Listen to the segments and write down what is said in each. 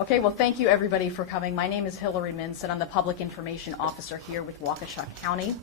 Okay, well, thank you everybody for coming. My name is Hillary Mintz, and I'm the Public Information Officer here with Waukesha County.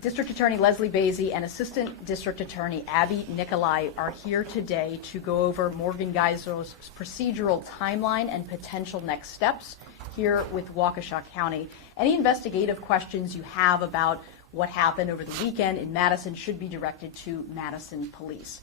District Attorney Leslie Basie and Assistant District Attorney Abby Nicolai are here today to go over Morgan Geyser's procedural timeline and potential next steps here with Waukesha County. Any investigative questions you have about what happened over the weekend in Madison should be directed to Madison Police.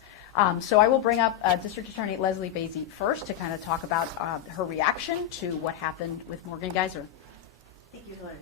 So I will bring up District Attorney Leslie Basie first to kind of talk about her reaction to what happened with Morgan Geyser. Thank you, Hillary.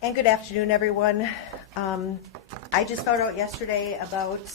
And good afternoon, everyone. I just found out yesterday about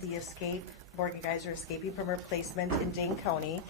the escape, Morgan Geyser escaping from her placement in Dane County.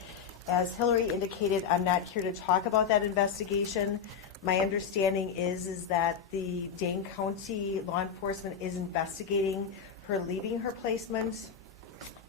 As Hillary indicated, I'm not here to talk about that investigation. My understanding is that the Dane County law enforcement is investigating her leaving her placement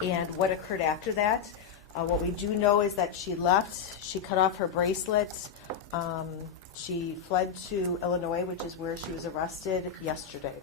and what occurred after that. What we do know is that she left, she cut off her bracelet, she fled to Illinois, which is where she was arrested yesterday.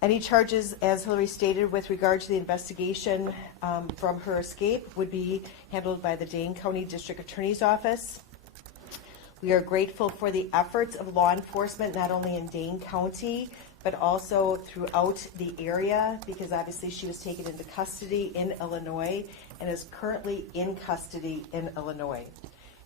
Any charges, as Hillary stated, with regard to the investigation from her escape would be handled by the Dane County District Attorney's Office. We are grateful for the efforts of law enforcement, not only in Dane County, but also throughout the area, because obviously she was taken into custody in Illinois and is currently in custody in Illinois.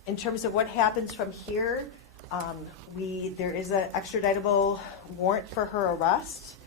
In terms of what happens from here, there is an extraditable warrant for her arrest.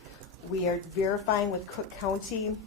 We are verifying with Cook County,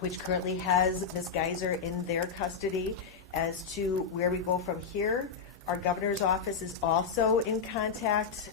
which currently has Ms. Geyser in their custody, as to where we go from here. Our governor's office is also in contact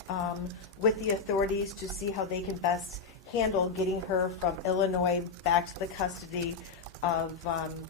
with the authorities to see how they can best handle getting her from Illinois back to the custody of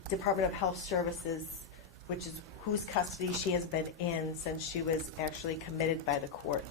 Department of Health Services, which is whose custody she has been in since she was actually committed by the court.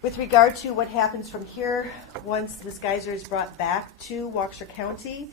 With regard to what happens from here, once Ms. Geyser is brought back to Waukesha County,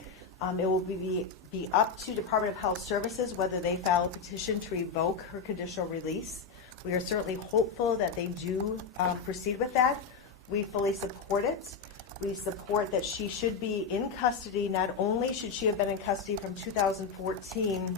it will be up to Department of Health Services whether they file a petition to revoke her conditional release. We are certainly hopeful that they do proceed with that. We fully support it. We support that she should be in custody. Not only should she have been in custody from 2014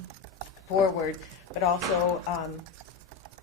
forward, but also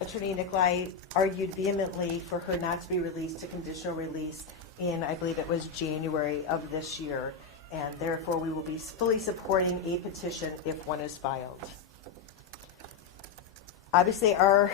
Attorney Nicolai argued vehemently for her not to be released to conditional release in, I believe it was January of this year. And therefore we will be fully supporting a petition if one is filed. Obviously our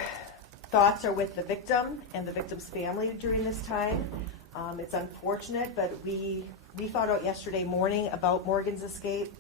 thoughts are with the victim and the victim's family during this time. It's unfortunate, but we found out yesterday morning about Morgan's escape.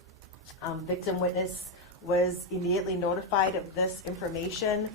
Victim witness was immediately notified of this information.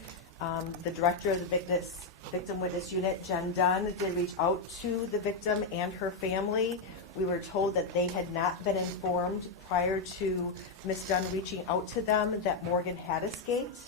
The director of the victim witness unit, Jen Dunn, did reach out to the victim and her family. We were told that they had not been informed prior to Ms. Dunn reaching out to them that Morgan had escaped.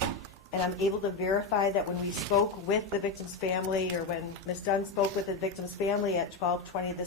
And I'm able to verify that when we spoke with the victim's family, or when Ms. Dunn spoke with the victim's family at 12:20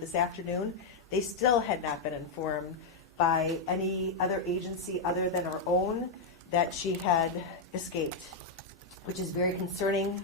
this afternoon, they still had not been informed by any other agency other than our own that she had escaped, which is very concerning.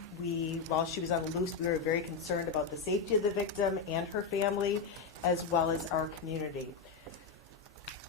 While she was on loose, we were very concerned about the safety of the victim and her family, as well as our community.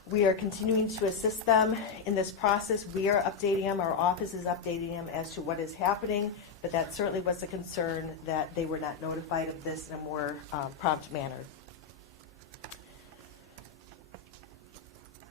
We are continuing to assist them in this process. We are updating them. Our office is updating them as to what is happening, but that certainly was a concern that they were not notified of this in a more prompt manner.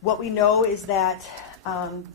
What we know is that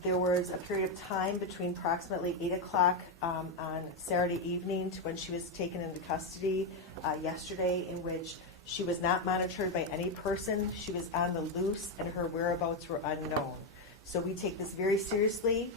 there was a period of time between approximately 8 o'clock on Saturday evening to when she was taken into custody yesterday, in which she was not monitored by any person. She was on the loose and her whereabouts were unknown. So we take this very seriously.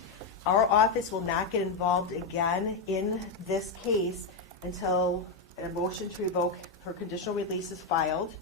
Our office will not get involved again in this case until a motion to revoke her conditional release is filed.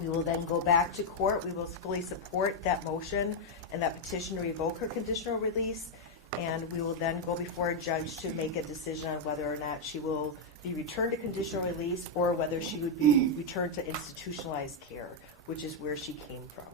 We will then go back to court. We will fully support that motion and that petition to revoke her conditional release, and we will then go before a judge to make a decision on whether or not she will be returned to conditional release or whether she would be returned to institutionalized care, which is where she came from.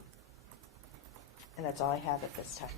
And that's all I have at this time.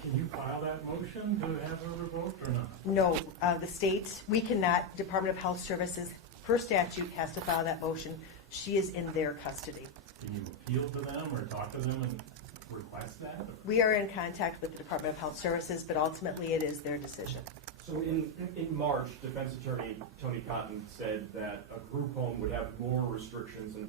Can you file that motion to have her revoked or not? No, the state, we cannot. Department of Health Services, per statute, has to file that motion. She is in their custody. Can you appeal to them or talk to them and request that? We are in contact with the Department of Health Services, but ultimately it is their decision. So in March, Defense Attorney Tony Cotton said that a group home would have more restrictions in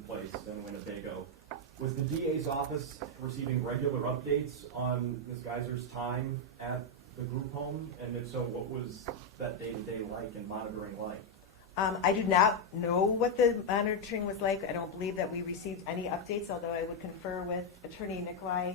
place than Winnebago. Was the DA's office receiving regular updates on Ms. Geyser's time at the group home? And if so, what was that day-to-day like and monitoring like? I do not know what the monitoring was like. I don't believe that we received any updates, although I would confer with Attorney Nikolai.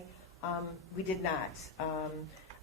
We did not.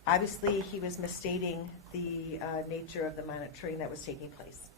Obviously, he was misstating the nature of the monitoring that was taking place.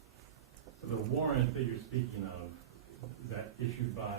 So the warrant that you're speaking of, is that issued by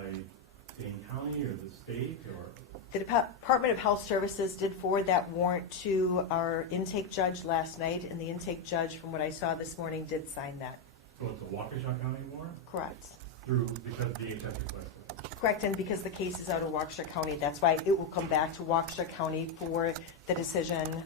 Dane County or the state or? The Department of Health Services did forward that warrant to our intake judge last night, and the intake judge, from what I saw this morning, did sign that. So it's a Waukesha County warrant? Correct. Because DHS requested it? Correct, and because the case is out of Waukesha County, that's why it will come back to Waukesha County for the decision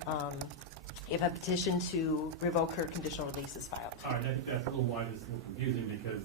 if a petition to revoke her conditional release is filed. All right, I think that's a little why this is a little confusing because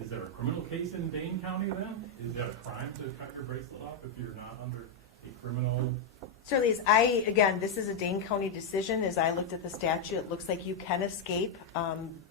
is there a criminal case in Dane County then? Is that a crime to cut your bracelet off if you're not under a criminal? Certainly, this is a Dane County decision. As I looked at the statute, it looks like you can escape,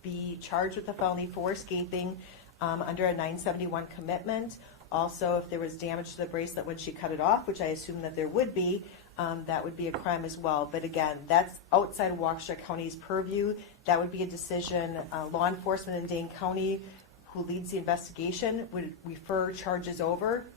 be charged with a felony for escaping under a 971 commitment. Also, if there was damage to the bracelet when she cut it off, which I assume that there would be, that would be a crime as well. But again, that's outside of Waukesha County's purview. That would be a decision. Law enforcement in Dane County, who leads the investigation, would refer charges over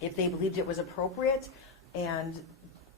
if they believed it was appropriate, and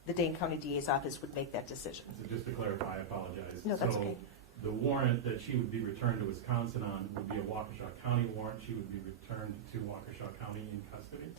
the Dane County DA's office would make that decision. So just to clarify, I apologize. No, that's okay. The warrant that she would be returned to Wisconsin on would be a Waukesha County warrant. She would be returned to Waukesha County in custody?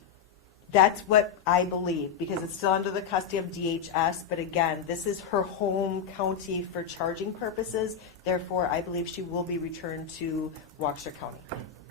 That's what I believe, because it's still under the custody of DHS, but again, this is her home county for charging purposes. Therefore, I believe she will be returned to Waukesha County.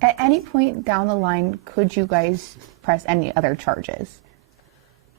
At any point down the line, could you guys press any other charges?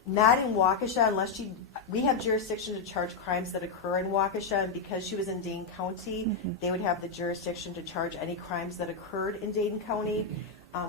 Not in Waukesha unless we have jurisdiction to charge crimes that occur in Waukesha, and because she was in Dane County, they would have the jurisdiction to charge any crimes that occurred in Dane County.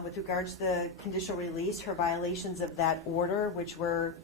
With regards to the conditional release, her violations of that order, which were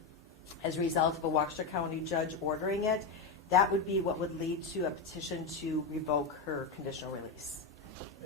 as a result of a Waukesha County judge ordering it, that would be what would lead to a petition to revoke her conditional release.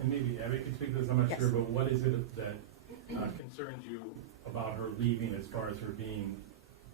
And maybe Abby can speak to this, I'm not Yes. sure, but what is it that concerns you about her leaving as far as her being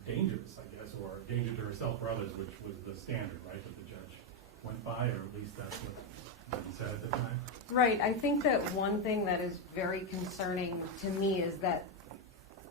dangerous, I guess, or danger to herself or others, which was the standard, right, that the judge went by, or at least that's what he said at the time? Right. I think that one thing that is very concerning to me is that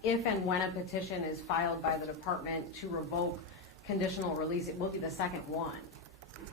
if and when a petition is filed by the department to revoke conditional release, it will be the second one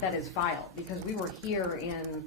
that is filed, because we were here in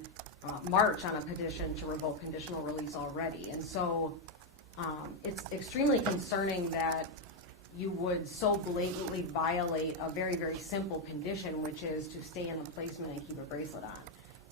March on a petition to revoke conditional release already. And so it's extremely concerning that you would so blatantly violate a very, very simple condition, which is to stay in the placement and keep a bracelet on.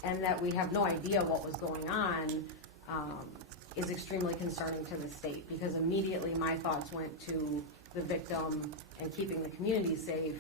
And that we have no idea what was going on is extremely concerning to the state, because immediately my thoughts went to the victim and keeping the community safe.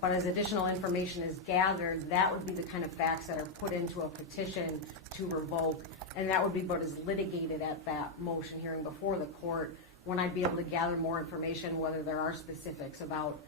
But as additional information is gathered, that would be the kind of facts that are put into a petition to revoke, and that would be what is litigated at that motion hearing before the court, when I'd be able to gather more information, whether there are specifics about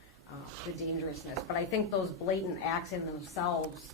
the dangerousness. But I think those blatant acts in themselves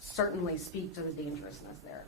certainly speak to the dangerousness there.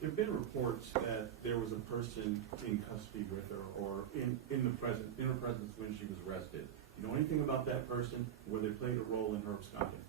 There have been reports that there was a person in custody with her, or in her presence when she was arrested. You know anything about that person, where they played a role in her absconding?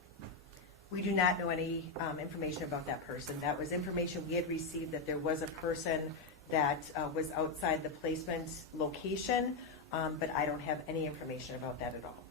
We do not know any information about that person. That was information we had received, that there was a person that was outside the placement location, but I don't have any information about that at all.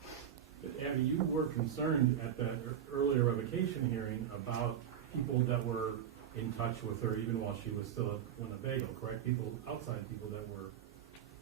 But Abby, you were concerned at that earlier revocation hearing about people that were in touch with her even while she was still at Winnebago, correct? Outside people that were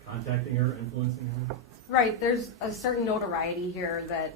contacting her, influencing her? Right. There's a certain notoriety here that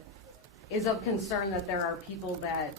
is of concern, that there are people that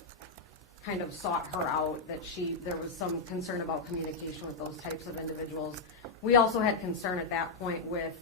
kind of sought her out, that there was some concern about communication with those types of individuals. We also had concern at that point with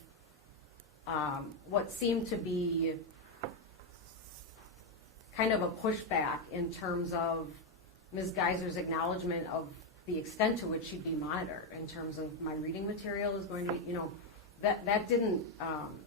what seemed to be kind of a pushback in terms of Ms. Geyser's acknowledgement of the extent to which she'd be monitored, in terms of my reading material is going to, that didn't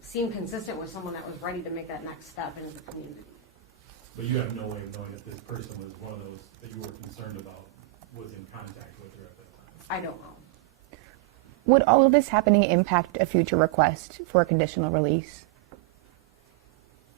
seem consistent with someone that was ready to make that next step into the community. But you have no way of knowing if this person was one of those that you were concerned about, was in contact with her at that time. I don't know. Would all of this happening impact a future request for a conditional release?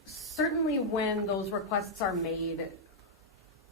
Certainly when those requests are made,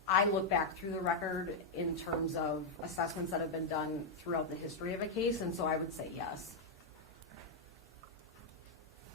I look back through the record in terms of assessments that have been done throughout the history of a case, and so I would say yes.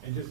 And just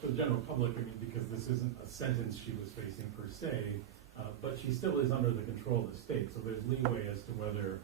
for the general public, I mean, because this isn't a sentence she was facing per se, but she still is under the control of the state, so there's leeway as to whether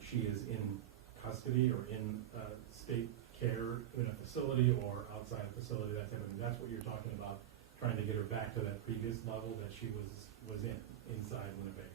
she is in custody or in state care in a facility or outside a facility, that type of thing. That's what you're talking about, trying to get her back to that previous level that she was in, inside Winnebago.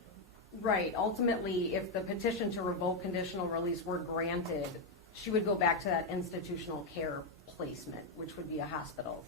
Right. Ultimately, if the petition to revoke conditional release were granted, she would go back to that institutional care placement, which would be a hospital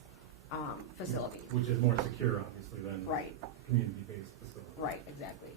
facility. Which is more secure, obviously, than Right. community-based facility. Right, exactly.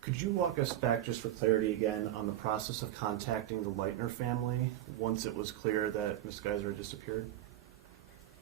Could you walk us back, just for clarity again, on the process of contacting the Leitner family once it was clear that Ms. Geyser had disappeared?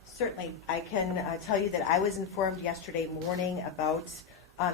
Certainly. I can tell you that I was informed yesterday morning about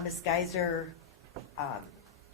Ms. Geyser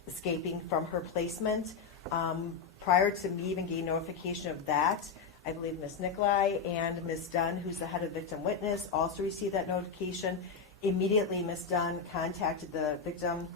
escaping from her placement. Prior to me even getting notification of that, I believe Ms. Nicolai and Ms. Dunn, who's the head of victim witness, also received that notification. Immediately, Ms. Dunn contacted the victim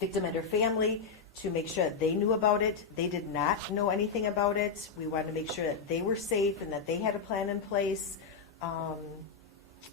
and her family to make sure that they knew about it. They did not know anything about it. We wanted to make sure that they were safe and that they had a plan in place.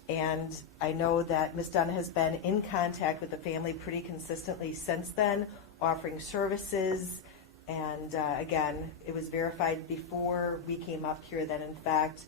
And I know that Ms. Dunn has been in contact with the family pretty consistently since then, offering services. And again, it was verified before we came up here that in fact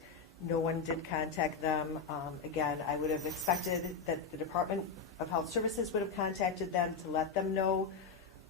no one did contact them. Again, I would have expected that the Department of Health Services would have contacted them to let them know.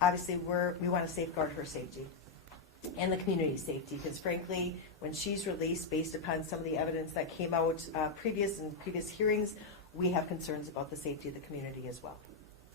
Obviously, we want to safeguard her safety and the community's safety, because frankly, when she's released, based upon some of the evidence that came out previous hearings, we have concerns about the safety of the community as well.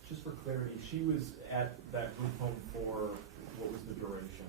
Just for clarity, she was at that group home for, what was the duration?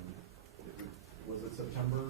Was it September?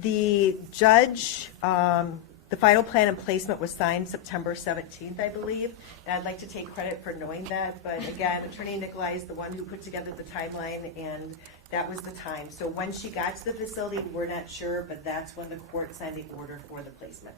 The judge, the final plan and placement was signed September 17th, I believe. And I'd like to take credit for knowing that. But again, Attorney Nicolai is the one who put together the timeline, and that was the time. So when she got to the facility, we're not sure, but that's when the court signed the order for the placement.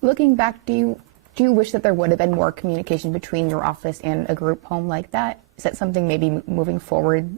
Looking back, do you wish that there would have been more communication between your office and a group home like that? Is that something maybe moving forward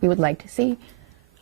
we would like to see?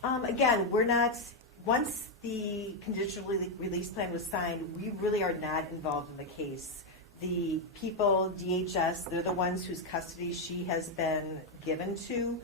Again, we're not, once the conditional release plan was signed, we really are not involved in the case. The people, DHS, they're the ones whose custody she has been given to.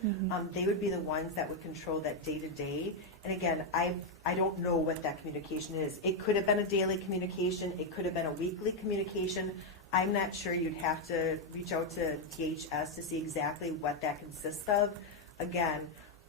They would be the ones that would control that day-to-day. And again, I don't know what that communication is. It could have been a daily communication. It could have been a weekly communication. I'm not sure. You'd have to reach out to DHS to see exactly what that consists of. Again,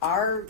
our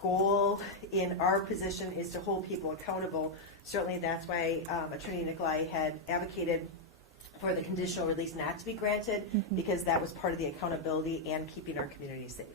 goal in our position is to hold people accountable. Certainly that's why Attorney Nicolai had advocated for the conditional release not to be granted, because that was part of the accountability and keeping our community safe.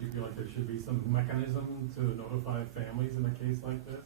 Do you feel like there should be some mechanism to notify families in a case like this?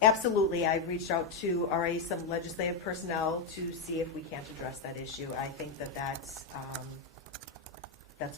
Absolutely. I've reached out to already some legislative personnel to see if we can't address that issue. I think that that's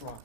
wrong.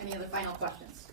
Any other final questions?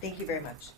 Thank you very much.